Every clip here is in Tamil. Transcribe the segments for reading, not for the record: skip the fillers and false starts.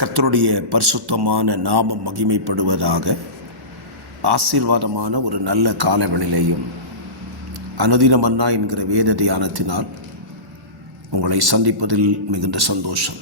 கர்த்தருடைய பரிசுத்தமான நாமம் மகிமைப்படுவதாக. ஆசீர்வாதமான ஒரு நல்ல காலவெளியிலேயும் அனுதின மன்னா என்கிற வேத தியானத்தினால் உங்களை சந்திப்பதில் மிகுந்த சந்தோஷம்.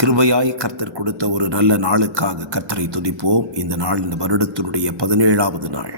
கிருபையாய் கர்த்தர் கொடுத்த ஒரு நல்ல நாளுக்காக கர்த்தரை துதிப்போம். இந்த நாள் இந்த வருடத்தினுடைய 17வது நாள்.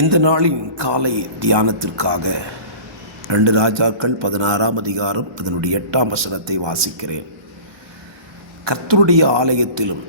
இந்த நாளின் காலை தியானத்திற்காக 2 ராஜாக்கள் 16ஆம் அதிகாரம் அதனுடைய 8ஆம் வசனத்தை வாசிக்கிறேன். கர்த்தருடைய ஆலயத்திலும்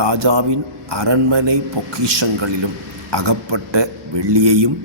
ராஜாவின் அரண்மனை பொக்கிஷங்களிலும் அகப்பட்ட வெள்ளியையும்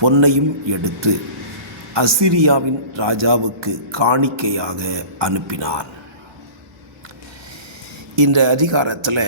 பொன்னையும் எடுத்து அசீரியாவின் ராஜாவுக்கு காணிக்கையாக அனுப்பினான். இந்த அதிகாரத்தில்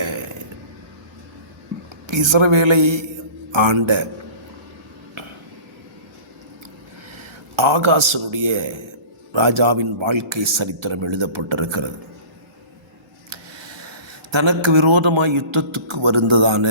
இஸ்ரவேலை ஆண்ட ஆகாசனுடைய ராஜாவின் வாழ்க்கை சரித்திரம் எழுதப்பட்டிருக்கிறது. தனக்கு விரோதமாய் யுத்தத்துக்கு வருந்ததான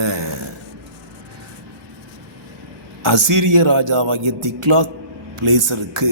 அசீரிய ராஜாவாகிய திக்லாத் பிளேசருக்கு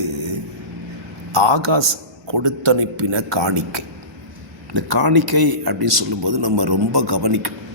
ஆகாஸ் கொடுத்தனுப்பின காணிக்கை. இந்த காணிக்கை அப்படின்னு சொல்லும்போது நம்ம ரொம்ப கவனிக்கணும்.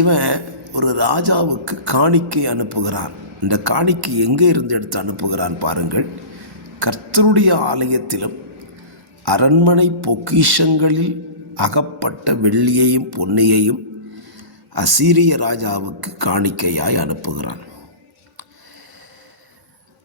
இவன் ஒரு ராஜாவுக்கு காணிக்கை அனுப்புகிறான். இந்த காணிக்கை எங்கே இருந்து எடுத்து அனுப்புகிறான் பாருங்கள். கர்த்தருடைய ஆலயத்திலும் அரண்மனை பொக்கிஷங்களில் அகப்பட்ட வெள்ளியையும் பொன்னையையும் அசீரிய ராஜாவுக்கு காணிக்கையாய் அனுப்புகிறான்.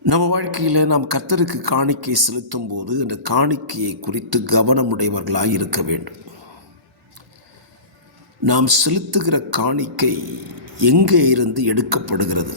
நம்ம வாழ்க்கையில் நாம் கர்த்தருக்கு காணிக்கை செலுத்தும் போது அந்த காணிக்கையை குறித்து கவனமுடையவர்களாய் இருக்க வேண்டும். நாம் செலுத்துகிற காணிக்கை எங்கே இருந்து எடுக்கப்படுகிறது?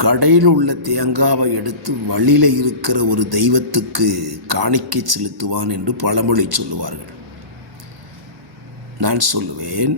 கடையில் உள்ள தேங்காவை எடுத்து வழியில் இருக்கிற ஒரு தெய்வத்துக்கு காணிக்கை செலுத்துவான் என்று பழமொழி சொல்லுவார்கள். நான் சொல்லுவேன்,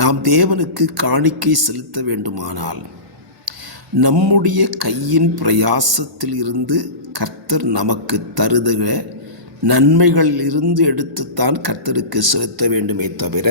நாம் தேவனுக்கு காணிக்கை செலுத்த வேண்டுமானால் நம்முடைய கையின் பிரயாசத்தில் இருந்து கர்த்தர் நமக்கு தருகிற நன்மைகளிலிருந்து எடுத்துத்தான் கர்த்தருக்கு செலுத்த வேண்டுமே தவிர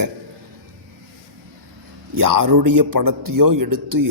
யாருடைய பணத்தையோ எடுத்து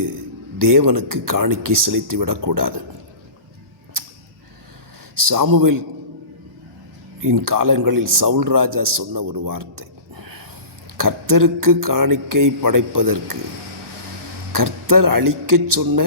தேவனுக்கு காணிக்கை செலுத்திவிடக்கூடாது. சாமுவேல் காலங்களில் சவுல் ராஜா சொன்ன ஒரு வார்த்தை, கர்த்தருக்கு காணிக்கை படைப்பதற்கு கர்த்தர் அழிக்கச் சொன்ன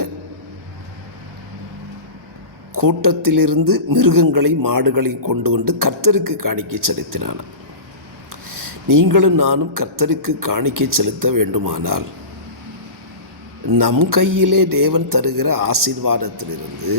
கூட்டத்திலிருந்து மிருகங்களை மாடுகளை கொண்டு வந்து கர்த்தருக்கு காணிக்கை செலுத்தினான். நீங்களும் நானும் கர்த்தருக்கு காணிக்கை செலுத்த வேண்டுமானால் நம் கையிலே தேவன் தருகிற ஆசீர்வாதத்திலிருந்து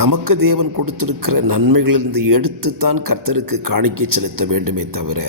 நமக்கு தேவன் கொடுத்திருக்கிற நன்மைகளிலிருந்து எடுத்துத்தான் கர்த்தருக்கு காணிக்கை செலுத்த வேண்டுமே தவிர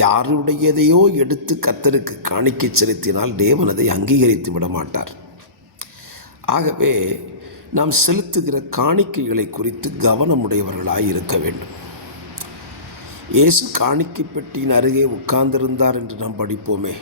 யாருடையதையோ எடுத்து கர்த்தருக்கு காணிக்கை செலுத்தினால் தேவன் அதை அங்கீகரித்து விட மாட்டார். ஆகவே நாம் செலுத்துகிற காணிக்கைகளை குறித்து கவனமுடையவர்களாய் இருக்க வேண்டும். இயேசு காணிக்கை பெட்டியின் அருகே உட்கார்ந்திருந்தார் என்று நாம் படிப்போமே.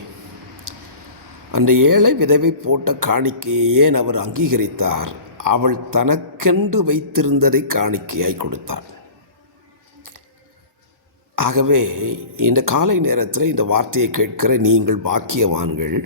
அந்த ஏழை விதவை போட்ட காணிக்கையை ஏன் அவர் அங்கீகரித்தார்? அவள் தனக்கென்று வைத்திருந்ததை காணிக்கையாய் கொடுத்தாள். ஆகவே இந்த காலை நேரத்தில் இந்த வார்த்தையை கேட்கிற நீங்கள் பாக்கியவான்கள்.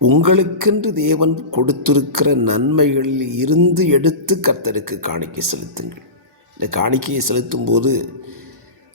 உங்களுக்கென்று தேவன் கொடுத்திருக்கிற நன்மைகளில் இருந்து எடுத்து கர்த்தருக்கு காணிக்கை செலுத்துங்கள். இந்த காணிக்கையை செலுத்தும் போது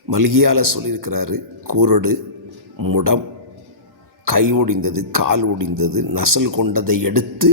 மல்கியால் சொல்லியிருக்கிறாரு, குருடு, முடம், கை ஒடிந்தது, கால் ஒடிந்தது, நசல் கொண்டதை எடுத்து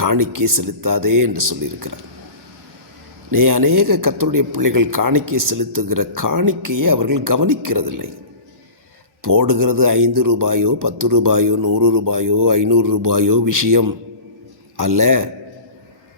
காணிக்கை செலுத்தாதே என்று சொல்லியிருக்கிறார். அநேக கர்த்தருடைய பிள்ளைகள் காணிக்கை செலுத்துகிற காணிக்கையை அவர்கள் கவனிக்கிறதில்லை. போடுகிறது 5 ரூபாயோ 10 ரூபாயோ 100 ரூபாயோ 500 ரூபாயோ விஷயம் அல்ல.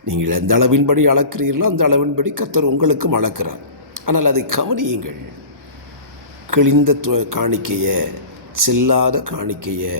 நீங்கள் எந்த அளவின்படி அளக்கிறீர்களோ அந்த அளவின்படி கர்த்தர் உங்களுக்கும் அளக்கிறார். ஆனால் அதை கவனியுங்கள். கிழிந்த காணிக்கையை, செல்லாத காணிக்கையை,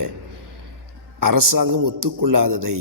அரசாங்கம் ஒத்துக்கொள்ளாததை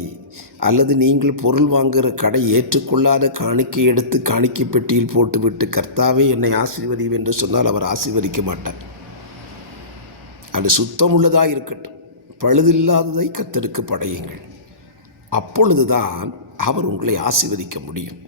அல்லது நீங்கள் பொருள் வாங்குகிற கடை ஏற்றுக்கொள்ளாத காணிக்கை எடுத்து காணிக்கை பெட்டியில் போட்டுவிட்டு கர்த்தாவே என்னை ஆசீர்வதியும் என்று சொன்னால் அவர் ஆசீர்வதிக்க மாட்டார். அது சுத்தம் உள்ளதாக இருக்கட்டும், பழுதில்லாததை கர்த்தருக்கு படையுங்கள். அப்பொழுதுதான் அவர் உங்களை ஆசீர்வதிக்க முடியும்.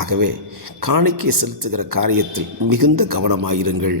ஆகவே காணிக்கை செலுத்துகிற காரியத்தில் மிகுந்த கவனமாயிருங்கள்.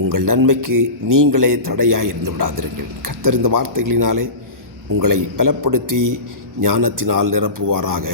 உங்கள் நன்மைக்கு நீங்களே தடையாக இருந்து விடாதிருங்கள். கர்த்தர் இந்த வார்த்தைகளினாலே உங்களை பலப்படுத்தி ஞானத்தினால் நிரப்புவாராக.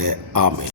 ஆமென்.